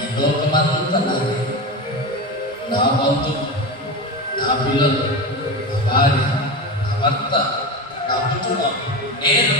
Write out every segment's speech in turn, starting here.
ఈ లోకమంతా నాది. నా బంధువు, నా పిల్లలు, నా భార్య, నా భర్త, నా కుటుంబం, నేను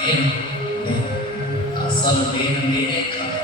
నేను నేను అసలు నేనే కాదు.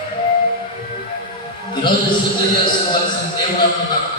ఈరోజు శుద్ధి చేసుకోవాల్సిన దేవుడు అంటున్నాడు,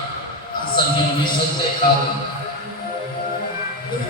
అసలు నేను మీ సొత్తే కాదు,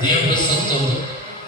దేవుడి సొత్తు.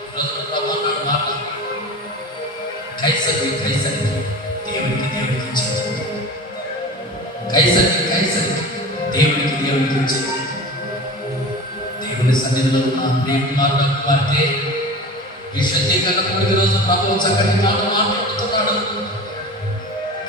ఈరోజు ప్రభు అన్నాడు మాట, కైసరికి దేవుడికి ఇచ్చేది, కైసరికి దేవుడికి ఇచ్చేది. దేవుని సన్నిధిలో నా ప్రియకుమారుడు కుమార్తె విశుద్ధీకరణ కూడికి రోజు ప్రభు చక్కటి మాట మాట్లాడుతున్నాడు.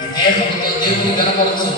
ఈ దేహంతో దేవుని కనపరచు,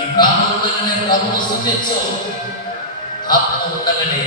ఈ ప్రాణం ఉండగానే ప్రభును స్తుతించు, ఆత్మ ఉండగానే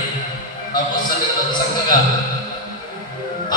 ప్రభు సన్నిధిలో చక్కగా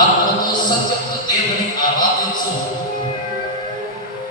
ఆత్మతో సత్యంతో దేవుని ఆరాధించు.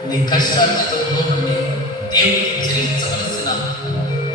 నీ కష్టార్జితంలో నుండి దేవునికి చెల్లించవలసిన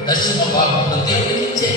దశమ భాగంలో దేవునికి ఇచ్చే,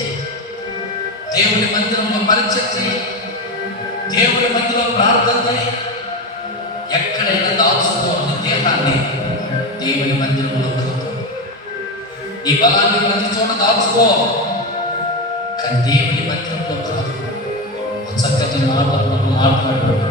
దేవుని మందిరంలో పరిచయం చేయి, దేవుని మందిరంలో ప్రార్థన చేయి. ఎక్కడైనా దాచుకో నీ దేహాన్ని, దేవుని మందిరంలో నీ బలాన్ని ప్రతి చోట దాచుకో, కానీ దేవుని మందిరంలో కాదు. చక్కటి మాటలు మాట్లాడాడు.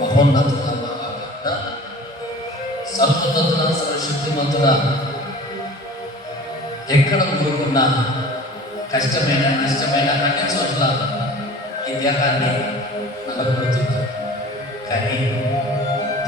మహోన్నతుడా, సర్వోన్నతుడా, సర్వశక్తిమంతుడా, ఎక్కడ ఊరుకున్నా కష్టమైన నష్టమైన అన్ని చోట్ల ఈ దేహాన్ని నలగొడుతున్నారు. కానీ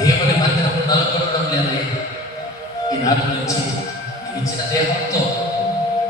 దేవుని మందిరం నలగొట్టడం లేదే. ఈనాటి నుంచి ఇచ్చిన దేహంతో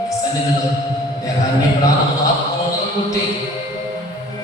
ఈ సన్నిధిలో దేహాన్ని ప్రాణమును ఆత్మను నలగొట్టి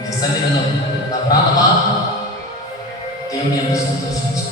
ఈ సన్నిధిలో నా ప్రాణమా దేవుని ఎందుకు సంతోషించు.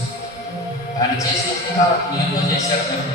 ఆయన చేసిన ఉపకారం ఎన్నో చేశాడు, మేము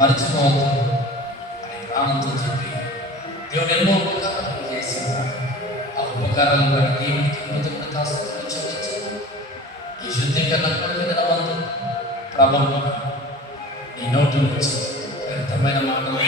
మర్చిపోవద్దు అని ప్రాణంతో చెప్పి దేవుడు ఎన్నో ఉపకారాలు చేశాడు. ఆ ఉపకారాలను బట్టి దేవునికి కృతజ్ఞతాస్తుతులు చెల్లించాడు. ఈ శుద్ధీకరణ కలిగిన వంతు ప్రభావం నీ నోటి నుంచి వ్యర్థమైన మాటలు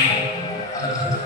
అలగద్దు,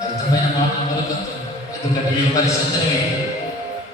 వ్యర్థమైన మాటలు మొలగద్దు. ఎందుకంటే నువ్వు పరిశుద్ధునివి,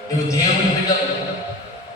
నువ్వు దేవుని బిడ్డవు.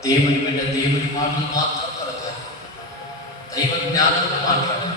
దేవుని బిడ్డ దేవుని మాటలు మాత్రం పలకాలి, దైవ జ్ఞానంలో మాట్లాడాలి.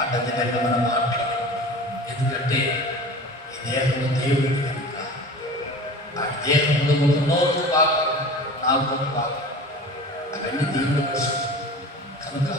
అడ్డది దగ్గర మనం మాట్లాడాలి. ఎందుకంటే ఈ దేహంలో దేవుడి కనుక ఆ దేహంలో ఒక నోరు భాగం, నాలుగు భాగం, అవన్నీ దేవుడి విషయం కనుక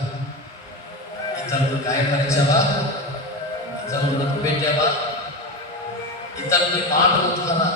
ఇతరులు గాయపరిచావా, ఇతరులు నొప్పి పెట్టావా, ఇతరుని మాటల ద్వారా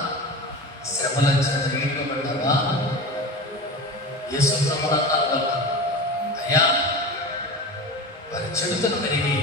శ్రమల చేత ఈడ్పబడ్డావా? యేసు ప్రభువు అన్నారు, అయ్యా వారి చెడుతను మెరిగి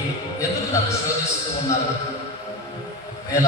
ఎందుకు నన్ను శోధిస్తూ ఉన్నారు? వేళ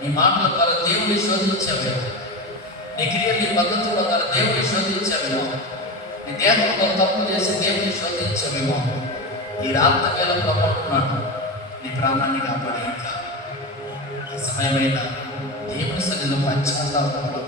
నీ మాటల ద్వారా దేవుని శోధించావేమో, నీ క్రియలు నీ పద్ధతుల ద్వారా దేవుని శోధించావేమో, నీ దేహంలో తప్పు చేసి దేవుని శోధించావేమో. ఈ రాత్రి వేళ ప్రభువున్నాడు, నీ ప్రాణాన్ని కాపాడే ఇంకా ఈ సమయమైన దేవుని సన్నిధిలో పశ్చాత్తాపంలో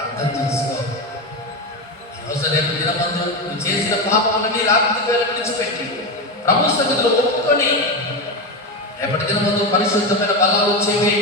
అర్థం చేసుకో. ఈరోజు రేపు దినమందు నువ్వు చేసిన పాపాలని రాత్రి వేళ విడిచిపెట్టి ప్రభు సన్నిధిలో ఒప్పుకొని రేపటి దినమందు పరిశుద్ధమైన బలాలు వచ్చేవి.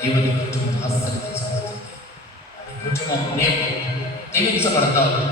దేవుని కుటుంబం ఆశీర్వదించబడుతుంది, నీ కుటుంబం నీవు దీవించబడతావు.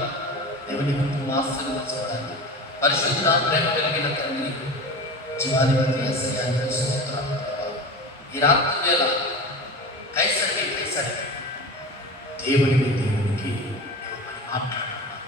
దేవుని కుటుంబం ఆశీర్వదించబడాలి. పరిశుద్ధ ప్రేమ కలిగిన తండ్రి, జీవాధిపతి యేసయ్య స్తోత్రాలు. ఈ రాత్రి వేళ కైసరికి దేవునికి మాట్లాడుతున్నాను.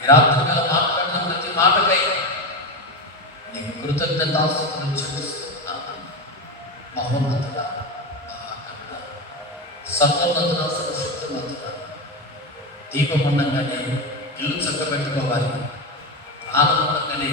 ఈ రాత్రి వేళ మాట్లాడిన ప్రతి మాటకై నీకు కృతజ్ఞతాస్తుతులు చెల్లిస్తున్నాను. మహోన్నతుడా, మహాకరుణ, సర్వోన్నతుడా, సర్వశక్తిమంతుడా, దీపం ఉండగానే ఇల్లు చక్కబెట్టుకోవాలి, ప్రాణం ఉండగానే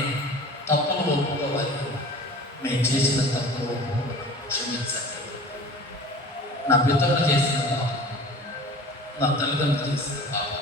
తప్పులు ఒప్పుకోవాలి. మేము చేసిన తప్పులు క్షమించండి. నా పితరులు చేసిన పాపం, నా తల్లిదండ్రులు చేసిన పాపం,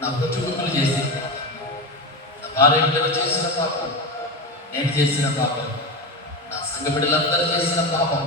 నా కుటుంబకులు చేసిన పాపం, నా భార్య బిడ్డలు చేసిన పాపం, నేను చేసిన పాపం, నా సంఘ బిడ్డలందరూ చేసిన పాపం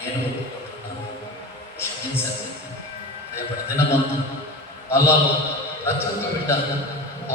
నేను ఒప్పుకుంటున్నాను. క్షమించండి. రేపటి దినమంతా వాళ్ళలో ప్రతి ఒక్క బిడ్డ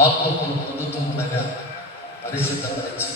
ఆత్మకులు పొందుతూ ఉండగా పరిశుద్ధపరిచి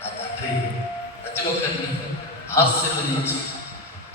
నా తండ్రి ప్రతి ఒక్కరిని ఆశీర్వదించి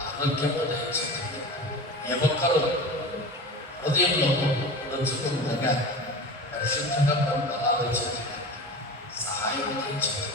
ఆరోగ్యము దయచేయండి. ఏ ఒక్కరూ హృదయంలో నొచ్చుతూ ఉండగా పరిశుద్ధంగా ఆలోచించడానికి సహాయం చేయించండి.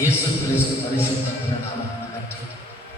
యేసుక్రీస్తు పరిశుద్ధమైన నామమును బట్టి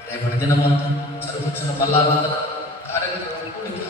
రేపటి దినమంతా జరుగుతున్న బల్లారందరూ కార్యక్రమం కూడిక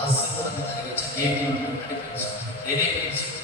ఆశీర్వాదం కలిగించి దేవుని నడిపించండి, ప్రేరేపించండి.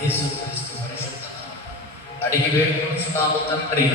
యేసుక్రీస్తు పరిశుద్ధ నామమున అడిగి వేడుకొనుచున్నాము తండ్రి,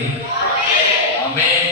ఆమేన్.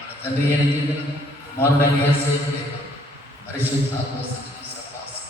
మన తండ్రి అయిన దేవుని కుమారుడైన యేసయ్య ప్రేమ, పరిశుద్ధాత్మ సన్నిధి సహవాసం,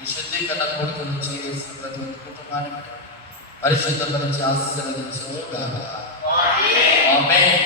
విశుద్ధీకరణ కొడుకును చేసిన ప్రతి ఒక్క కుటుంబానికి పరిశుద్ధపరిచి ఆశీర్వదించును గాక. ఆమేన్.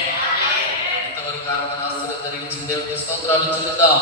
ఇంతవరకు ఆరాధన ఆశీర్వాదం జరిగించిన దేవునికి స్తోత్రాలు చెల్లిద్దాం.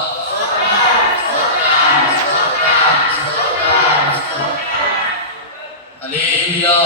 హల్లెలూయా.